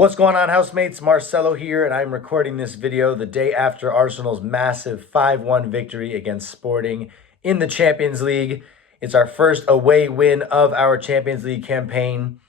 What's going on, housemates? Marcelo here, and I'm recording this video the day after Arsenal's massive 5-1 victory against Sporting in the Champions League. It's our first away win of our Champions League campaign,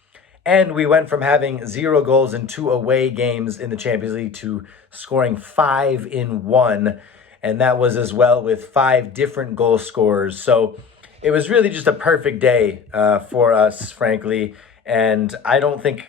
and we went from having 0 goals in 2 away games in the Champions League to scoring 5 in 1, and that was as well with 5 different goal scorers. So it was really just a perfect day for us, frankly, and I don't think,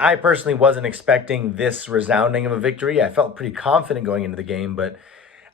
I personally wasn't expecting this resounding of a victory. I felt pretty confident going into the game, but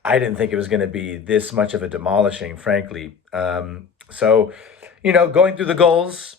I didn't think it was going to be this much of a demolishing, frankly. Going through the goals,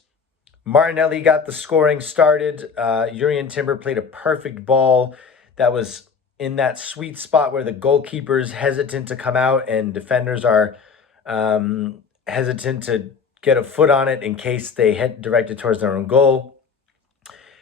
Martinelli got the scoring started. Jurrien Timber played a perfect ball that was in that sweet spot where the goalkeeper's hesitant to come out and defenders are hesitant to get a foot on it in case they head directed towards their own goal.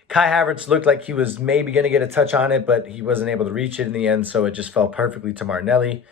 Kai Havertz looked like he was maybe going to get a touch on it, but he wasn't able to reach it in the end, so it just fell perfectly to Martinelli.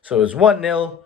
So it was 1-0.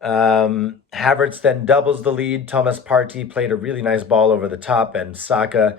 Havertz then doubles the lead. Thomas Partey played a really nice ball over the top, and Saka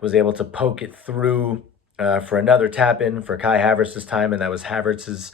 was able to poke it through for another tap-in for Kai Havertz this time, and that was Havertz's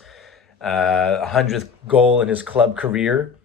100th goal in his club career.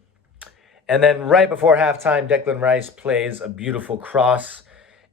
And then right before halftime, Declan Rice plays a beautiful cross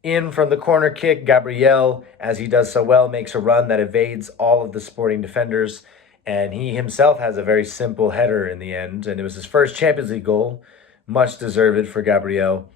in from the corner kick. Gabriel, as he does so well, makes a run that evades all of the Sporting defenders, and he himself has a very simple header in the end, and it was his first Champions League goal, much deserved for Gabriel.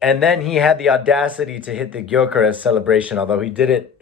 And then he had the audacity to hit the Gyökeres celebration, although he did it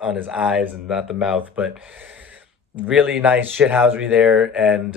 on his eyes and not the mouth, but really nice shithousery there. And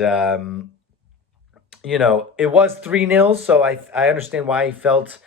it was 3-0, so I understand why he felt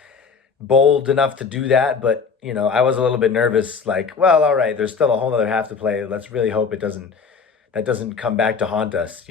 bold enough to do that, but I was a little bit nervous, like, well, all right, there's still a whole other half to play. Let's really hope that doesn't come back to haunt us.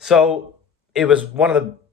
So it was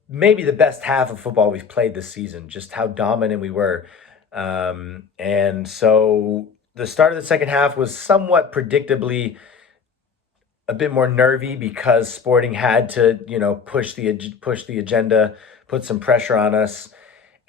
maybe the best half of football we've played this season, just how dominant we were. And so the start of the second half was somewhat predictably a bit more nervy because Sporting had to, push the agenda, put some pressure on us.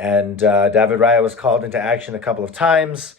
And David Raya was called into action a couple of times.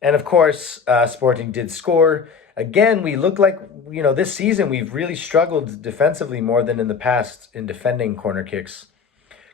And of course, Sporting did score. Again, we look like, this season we've really struggled defensively more than in the past in defending corner kicks.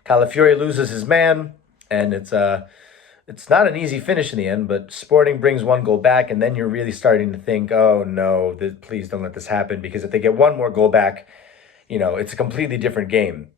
Calafiori loses his man, and it's not an easy finish in the end, but Sporting brings 1 goal back, and then you're really starting to think, oh no, please don't let this happen, because if they get 1 more goal back, it's a completely different game.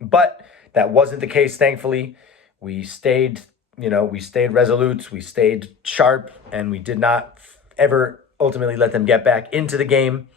But that wasn't the case, thankfully. We stayed resolute, we stayed sharp, and we did not ever ultimately let them get back into the game.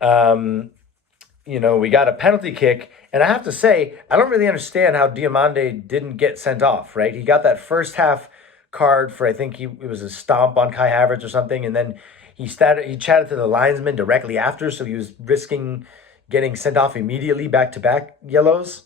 We got a penalty kick, and I have to say, I don't really understand how Diomande didn't get sent off, right? He got that first half card for, I think it was a stomp on Kai Havertz or something, and then he chatted to the linesman directly after, so he was risking getting sent off immediately, back-to-back yellows.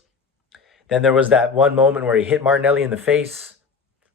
Then there was that one moment where he hit Martinelli in the face,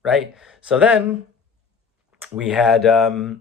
right? So then we had a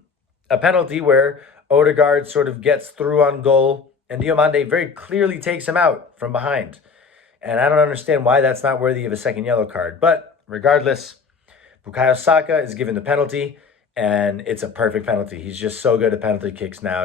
penalty where Odegaard sort of gets through on goal, and Diomande very clearly takes him out from behind. And I don't understand why that's not worthy of a second yellow card. But regardless, Bukayo Saka is given the penalty, and it's a perfect penalty. He's just so good at penalty kicks now,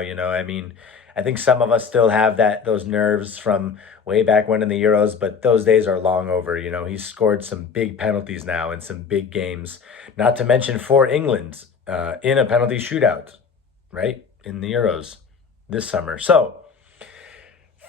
I think some of us still have those nerves from way back when in the Euros, but those days are long over. He's scored some big penalties now in some big games, not to mention for England in a penalty shootout, right, in the Euros this summer. So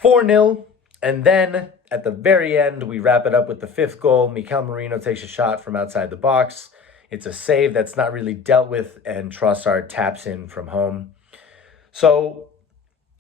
4-0, and then at the very end, we wrap it up with the 5th goal. Mikel Merino takes a shot from outside the box. It's a save that's not really dealt with, and Trossard taps in from home. So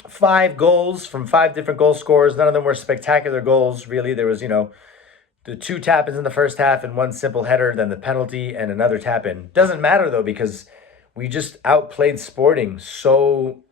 5 goals from 5 different goal scorers. None of them were spectacular goals, really. There was, the 2 tap-ins in the first half and 1 simple header, then the penalty and another tap-in. Doesn't matter, though, because we just outplayed Sporting so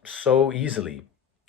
easily.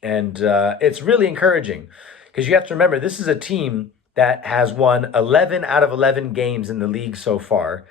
And it's really encouraging because you have to remember, this is a team that has won 11 out of 11 games in the league so far.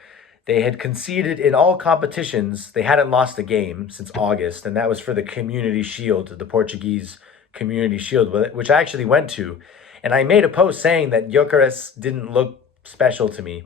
They had conceded in all competitions. They hadn't lost a game since August, and that was for the Community Shield, the Portuguese Community Shield, which I actually went to. And I made a post saying that Gyökeres didn't look special to me.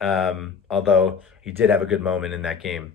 Although he did have a good moment in that game.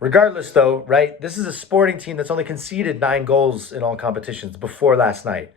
Regardless, though, right, this is a Sporting team that's only conceded 9 goals in all competitions before last night.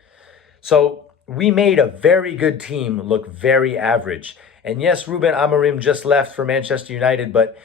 So we made a very good team look very average. And yes, Ruben Amorim just left for Manchester United, but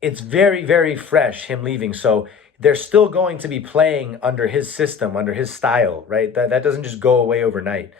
it's very, very fresh, him leaving. So they're still going to be playing under his system, under his style, right? That doesn't just go away overnight.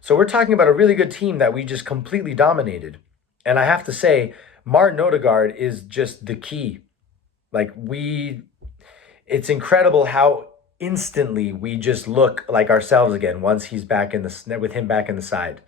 So we're talking about a really good team that we just completely dominated. And I have to say, Martin Odegaard is just the key. Like it's incredible how instantly we just look like ourselves again once he's back in the with him back in the side.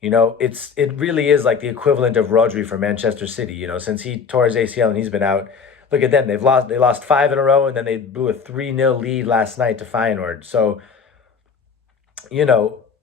It really is like the equivalent of Rodri for Manchester City. Since he tore his ACL and he's been out. Look at them. They lost 5 in a row, and then they blew a 3-0 lead last night to Feyenoord. So,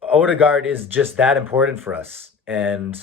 Odegaard is just that important for us. And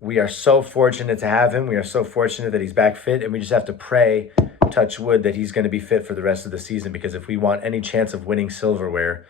we are so fortunate to have him. We are so fortunate that he's back fit, and we just have to pray, touch wood, that he's going to be fit for the rest of the season, because if we want any chance of winning silverware,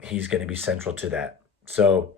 he's going to be central to that. So,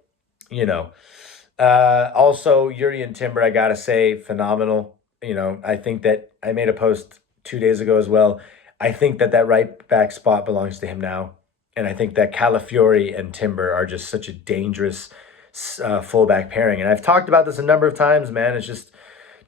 also Yuri Timber, I got to say, phenomenal. I think that I made a post 2 days ago as well. I think that right back spot belongs to him now. And I think that Calafiori and Timber are just such a dangerous fullback pairing. And I've talked about this a number of times, man. It's just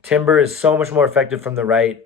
Timber is so much more effective from the right.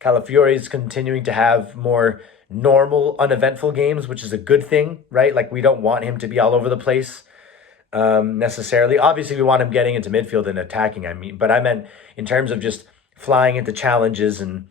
Calafiori is continuing to have more normal, uneventful games, which is a good thing, right? Like, we don't want him to be all over the place necessarily. Obviously, we want him getting into midfield and attacking, but I meant in terms of just flying into challenges and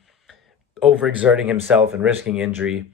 overexerting himself and risking injury.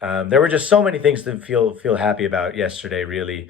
There were just so many things to feel happy about yesterday, really.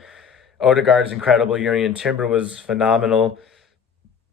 Odegaard's incredible. Yuri Timber was phenomenal.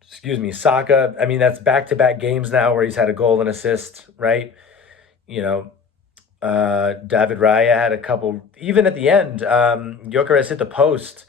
Excuse me, Saka. I mean, that's back-to-back games now where he's had a goal and assist, right? David Raya had a couple. Even at the end, Gyökeres hit the post,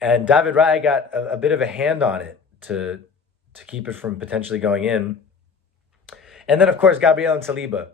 and David Raya got a bit of a hand on it to keep it from potentially going in. And then, of course, Gabriel and Saliba.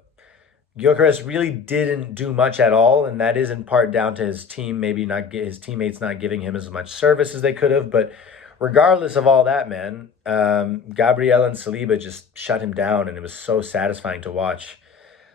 Gyökeres really didn't do much at all, and that is in part down to his team, his teammates not giving him as much service as they could have. But regardless of all that, man, Gabriel and Saliba just shut him down, and it was so satisfying to watch.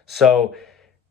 So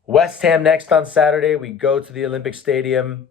West Ham next on Saturday. We go to the Olympic Stadium.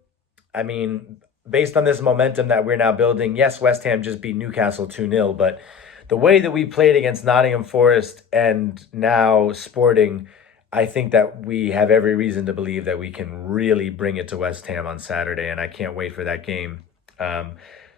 I mean, based on this momentum that we're now building, yes, West Ham just beat Newcastle 2-0, but the way that we played against Nottingham Forest and now Sporting, I think that we have every reason to believe that we can really bring it to West Ham on Saturday, and I can't wait for that game.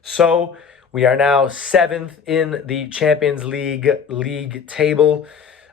So we are now 7th in the Champions League table.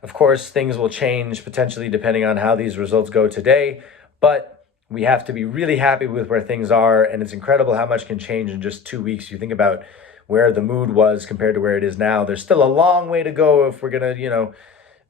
Of course, things will change potentially depending on how these results go today, but we have to be really happy with where things are, and it's incredible how much can change in just 2 weeks. You think about where the mood was compared to where it is now. There's still a long way to go if we're going to,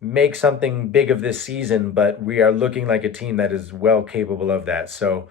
make something big of this season, but we are looking like a team that is well capable of that. So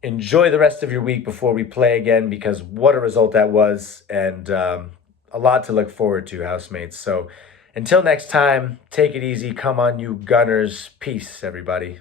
enjoy the rest of your week before we play again, because what a result that was, and a lot to look forward to, housemates. So until next time, take it easy. Come on, you Gunners. Peace, everybody.